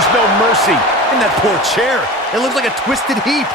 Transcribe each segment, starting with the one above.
shows no mercy. And that poor chair. It looks like a twisted heap.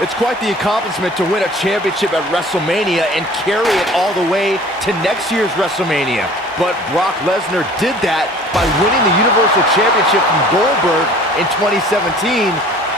It's quite the accomplishment to win a championship at WrestleMania and carry it all the way to next year's WrestleMania. But Brock Lesnar did that by winning the Universal Championship from Goldberg in 2017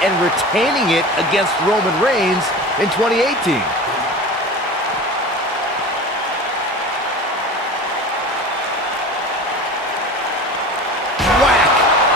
and retaining it against Roman Reigns in 2018.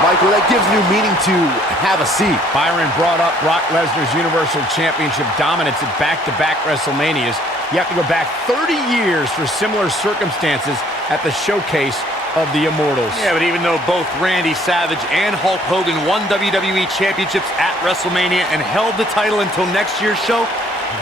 Michael, that gives new meaning to have a seat. Byron brought up Brock Lesnar's Universal Championship dominance at back-to-back WrestleManias. You have to go back 30 years for similar circumstances at the showcase of the Immortals. Yeah, but even though both Randy Savage and Hulk Hogan won WWE Championships at WrestleMania and held the title until next year's show,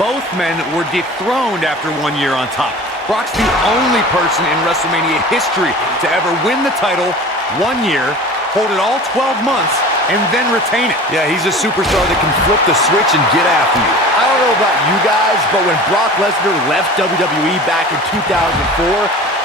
both men were dethroned after 1 year on top. Brock's the only person in WrestleMania history to ever win the title 1 year, hold it all 12 months, and then retain it. Yeah, he's a superstar that can flip the switch and get after you. I don't know about you guys, but when Brock Lesnar left WWE back in 2004,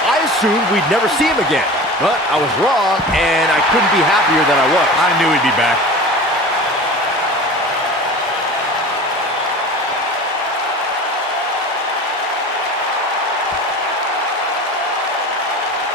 I assumed we'd never see him again. But I was wrong, and I couldn't be happier than I was. I knew he'd be back.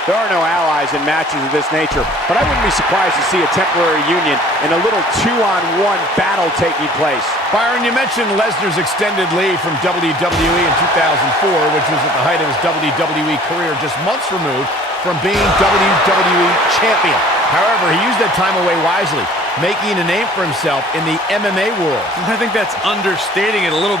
There are no allies in matches of this nature, but I wouldn't be surprised to see a temporary union and a little two-on-one battle taking place. Byron, you mentioned Lesnar's extended leave from WWE in 2004, which was at the height of his WWE career, just months removed from being WWE Champion. However, he used that time away wisely, making a name for himself in the MMA world. I think that's understating it a little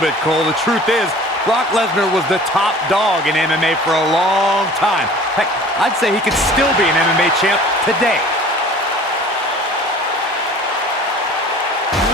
bit, Cole. The truth is, Brock Lesnar was the top dog in MMA for a long time. Heck, I'd say he could still be an MMA champ today.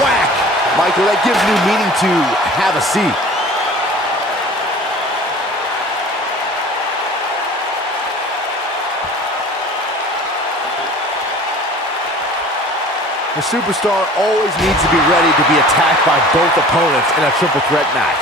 Whack! Michael, that gives new meaning to have a seat. The superstar always needs to be ready to be attacked by both opponents in a triple threat match.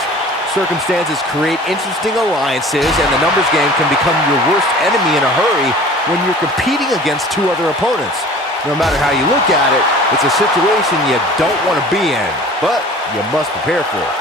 Circumstances create interesting alliances, and the numbers game can become your worst enemy in a hurry when you're competing against two other opponents. No matter how you look at it, it's a situation you don't want to be in, but you must prepare for it.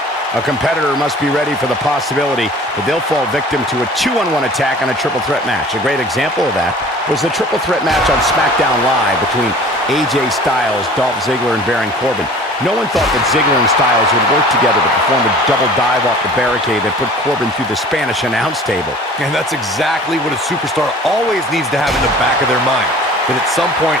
A competitor must be ready for the possibility that they'll fall victim to a 2-on-1 attack on a triple threat match. A great example of that was the triple threat match on SmackDown Live between AJ Styles, Dolph Ziggler, and Baron Corbin. No one thought that Ziggler and Styles would work together to perform a double dive off the barricade that put Corbin through the Spanish announce table. And that's exactly what a superstar always needs to have in the back of their mind. That at some point,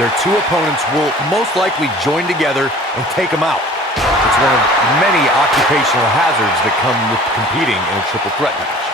their two opponents will most likely join together and take them out. It's one of many occupational hazards that come with competing in a triple threat match.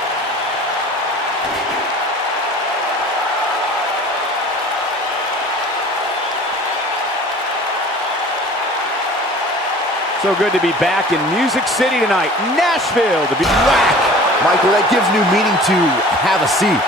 So good to be back in Music City tonight, Nashville, to be whack. Michael, that gives new meaning to have a seat.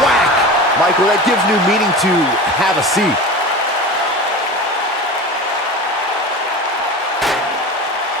Whack. Michael, that gives new meaning to have a seat.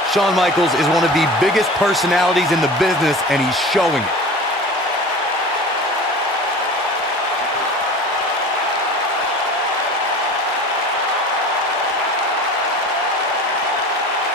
Shawn Michaels is one of the biggest personalities in the business, and he's showing it.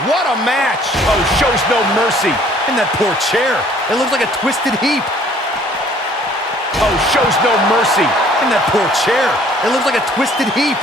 What a match! Oh, shows no mercy. And that poor chair. It looks like a twisted heap. Oh, shows no mercy. And that poor chair. It looks like a twisted heap.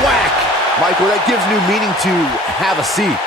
Whack! Michael, that gives new meaning to have a seat.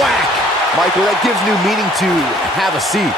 Whack! Michael, that gives new meaning to have a seat.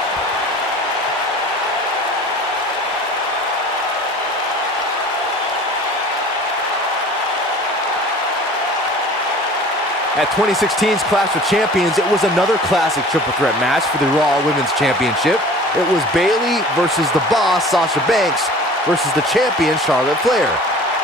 At 2016's Clash of Champions, it was another classic triple threat match for the Raw Women's Championship. It was Bayley versus the Boss, Sasha Banks, versus the champion, Charlotte Flair.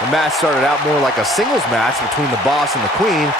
The match started out more like a singles match between the Boss and the Queen.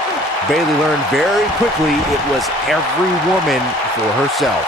Bayley learned very quickly it was every woman for herself.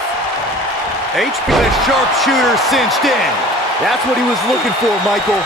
HP the sharpshooter cinched in. That's what he was looking for, Michael.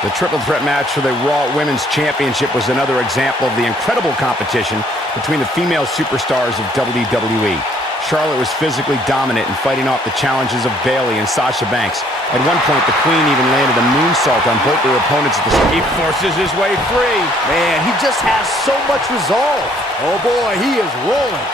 The triple threat match for the Raw Women's Championship was another example of the incredible competition between the female superstars of WWE. Charlotte was physically dominant and fighting off the challenges of Bayley and Sasha Banks. At one point, the Queen even landed a moonsault on both their opponents at the same time. He forces his way free. Man, he just has so much resolve. Oh boy, he is rolling.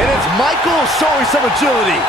And it's Michael showing some agility.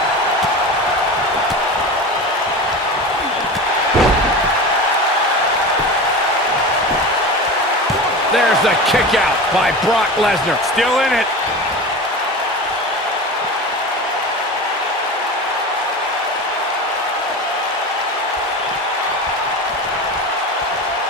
There's the kick out by Brock Lesnar. Still in it.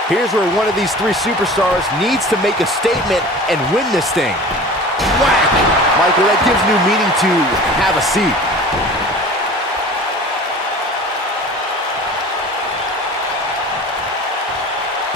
Here's where one of these three superstars needs to make a statement and win this thing. Whack! Michael, that gives new meaning to have a seat.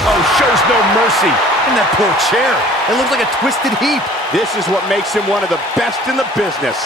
Oh, shows no mercy. And that poor chair. It looks like a twisted heap. This is what makes him one of the best in the business.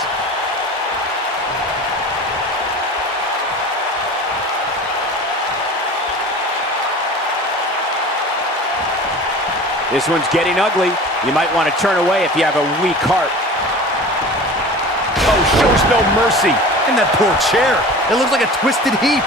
This one's getting ugly. You might want to turn away if you have a weak heart. Oh, shows no mercy. And that poor chair. It looks like a twisted heap.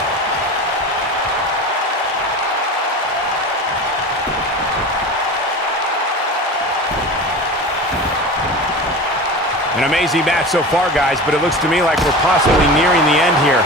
An amazing match so far, guys, but it looks to me like we're possibly nearing the end here.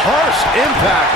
Harsh impact.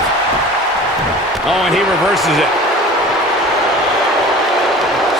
Oh, and he reverses it.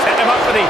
Setting him up for the...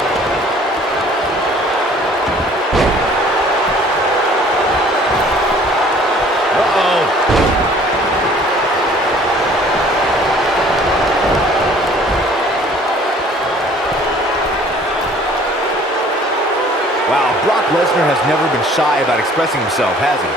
Wow, Brock Lesnar has never been shy about expressing himself, has he?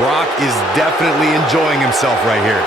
Brock is definitely enjoying himself right here.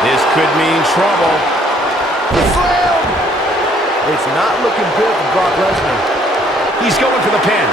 This could mean trouble. Slam! It's not looking good for Brock Lesnar. He's going for the pin.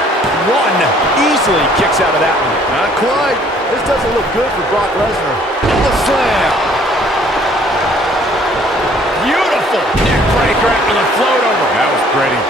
One easily kicks out of that one. Not quite. This doesn't look good for Brock Lesnar. The slam. Beautiful neck breaker after the float over. That was pretty.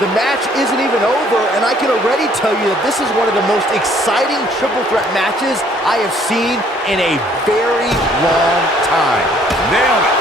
The match isn't even over, and I can already tell you that this is one of the most exciting triple threat matches I have seen in a very long time. Nailed it.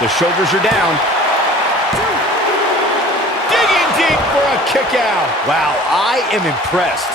The shoulders are down. Digging deep for a kick out. Wow, I am impressed.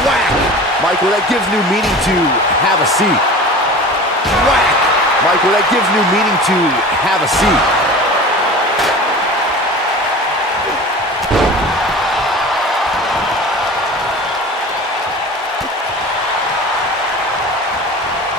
Whack! Michael, that gives new meaning to have a seat. Whack! Michael, that gives new meaning to have a seat.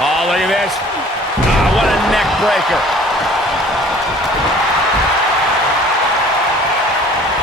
Oh, look at this. What a neck breaker.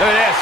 Look at this.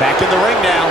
Back in the ring now.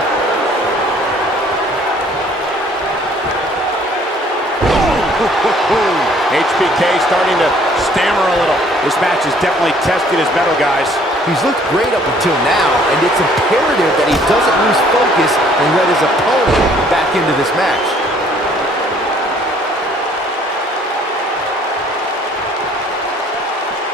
HBK starting to stammer a little. This match has definitely tested his mettle, guys. He's looked great up until now, and it's imperative that he doesn't lose focus and let his opponent back into this match.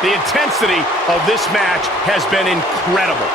The intensity of this match has been incredible.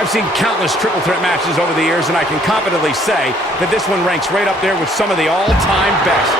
I've seen countless triple threat matches over the years, and I can confidently say that this one ranks right up there with some of the all-time best.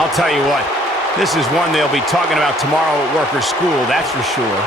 I'll tell you what, this is one they'll be talking about tomorrow at work or school, that's for sure.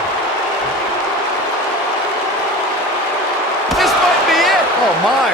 This might be it. Oh, my.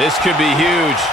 This could be huge.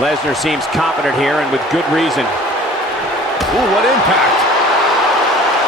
Lesnar seems confident here, and with good reason. Ooh, what impact.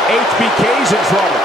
HBK's in trouble.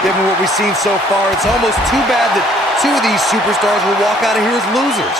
Given what we've seen so far, it's almost too bad that two of these superstars will walk out of here as losers.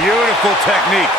Beautiful technique.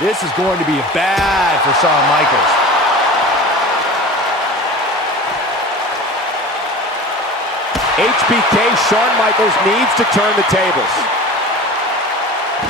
This is going to be bad for Shawn Michaels. HBK, Shawn Michaels needs to turn the tables.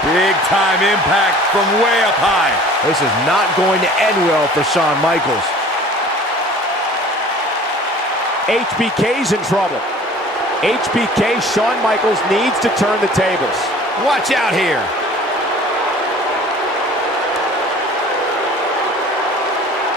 Big time impact from way up high. This is not going to end well for Shawn Michaels. HBK's in trouble. HBK, Shawn Michaels needs to turn the tables. Watch out here.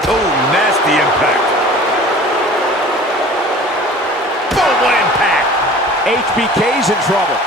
Oh, nasty impact. Oh, what impact. HBK's in trouble.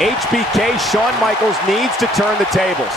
HBK, Shawn Michaels needs to turn the tables.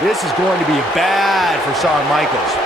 This is going to be bad for Shawn Michaels.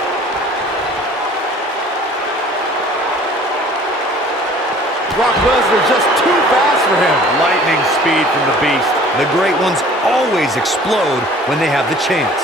Brock Lesnar just too fast for him. Lightning speed from the Beast. The great ones always explode when they have the chance.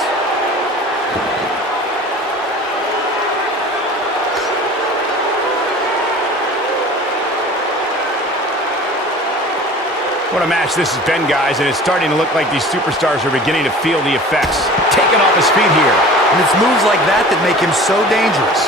What a match this has been, guys, and it's starting to look like these superstars are beginning to feel the effects. Taking off his feet here. And it's moves like that that make him so dangerous.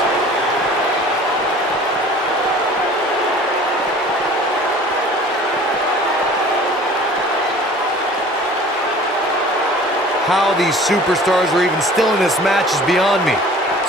How these superstars are even still in this match is beyond me,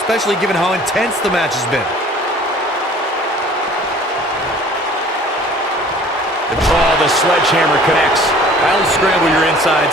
especially given how intense the match has been. Oh, the sledgehammer connects. That'll scramble your insides.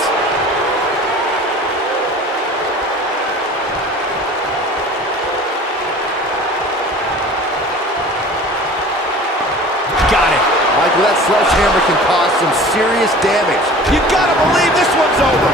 Got it. Michael, that sledgehammer can cause some serious damage. You gotta believe this one's over.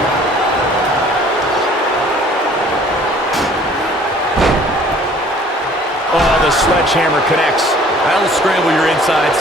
Oh, the sledgehammer connects. That'll scramble your insides.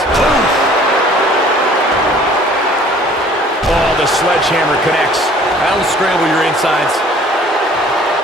Oh, the sledgehammer connects. That'll scramble your insides.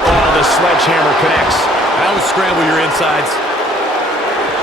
Oh, the sledgehammer connects. That'll scramble your insides.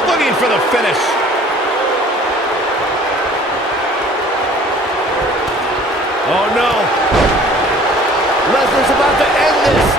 Looking for the finish. Oh, no. Lesnar's about to end this.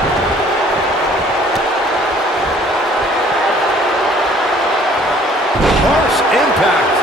Harsh impact.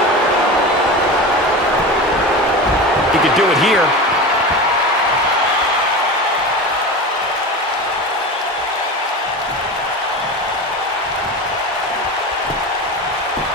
He could do it here.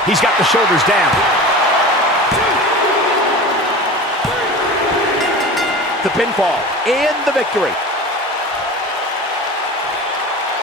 He's got the shoulders down. The pinfall and the victory.